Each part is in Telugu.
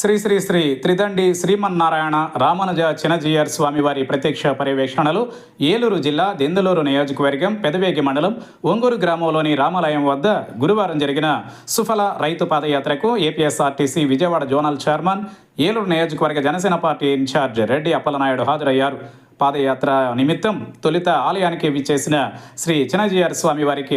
శ్రీ శ్రీ శ్రీ త్రిదండి శ్రీమన్నారాయణ రామానుజ చినజీయర్ స్వామివారి ప్రత్యక్ష పర్యవేక్షణలో ఏలూరు జిల్లా దెందులూరు నియోజకవర్గం పెదవేగి మండలం ఒంగూరు గ్రామంలోని రామాలయం వద్ద గురువారం జరిగిన సుఫల రైతు పాదయాత్రకు APSRTC Vijayawada zonal chairman, Eluru నియోజకవర్గ జనసేన పార్టీ ఇన్ఛార్జ్ రెడ్డి అప్పలనాయుడు హాజరయ్యారు. పాదయాత్ర నిమిత్తం తొలుత ఆలయానికి విచ్చేసిన శ్రీ చినజీయర్ స్వామి వారికి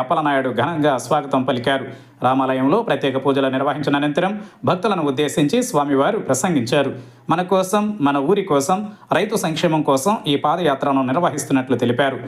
అప్పలనాయుడు ఘనంగా స్వాగతం పలికారు. రామాలయంలో ప్రత్యేక పూజలు నిర్వహించిన అనంతరం భక్తులను ఉద్దేశించి స్వామివారు ప్రసంగించారు. మన కోసం, మన ఊరి కోసం, రైతు సంక్షేమం కోసం ఈ పాదయాత్రను నిర్వహిస్తున్నట్లు తెలిపారు.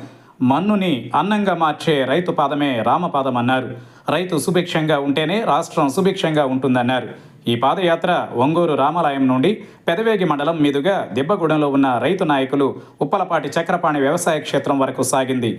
మన్నుని అన్నంగా మార్చే రైతు పాదమే రామపాదం అన్నారు. రైతు సుభిక్షంగా ఉంటేనే రాష్ట్రం సుభిక్షంగా ఉంటుందన్నారు. ఈ పాదయాత్ర ఒంగూరు రామాలయం నుండి పెదవేగి మండలం మీదుగా దిబ్బగూడెంలో ఉన్న రైతు నాయకులు ఉప్పలపాటి చక్రపాణి వ్యవసాయ క్షేత్రం వరకు సాగింది.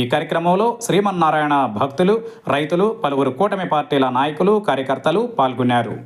ఈ కార్యక్రమంలో శ్రీమన్నారాయణ భక్తులు, రైతులు, పలువురు కూటమి పార్టీల నాయకులు, కార్యకర్తలు పాల్గొన్నారు.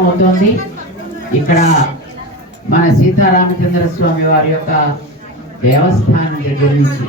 అవుతుంది. ఇక్కడ మన సీతారామచంద్ర స్వామి వారి యొక్క దేవస్థానం దగ్గర నుంచి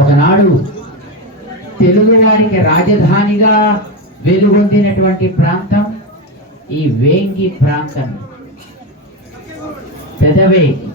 ఒకనాడు తెలుగు వారికి రాజధానిగా వెలుగొందినటువంటి ప్రాంతం ఈ వేంగి ప్రాంతం, పెదవేగి.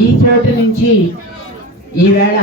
ఈ చోటు నుంచి ఈవేళ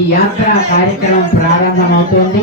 ఈ యాత్రా కార్యక్రమం ప్రారంభమవుతోంది.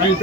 ఆయన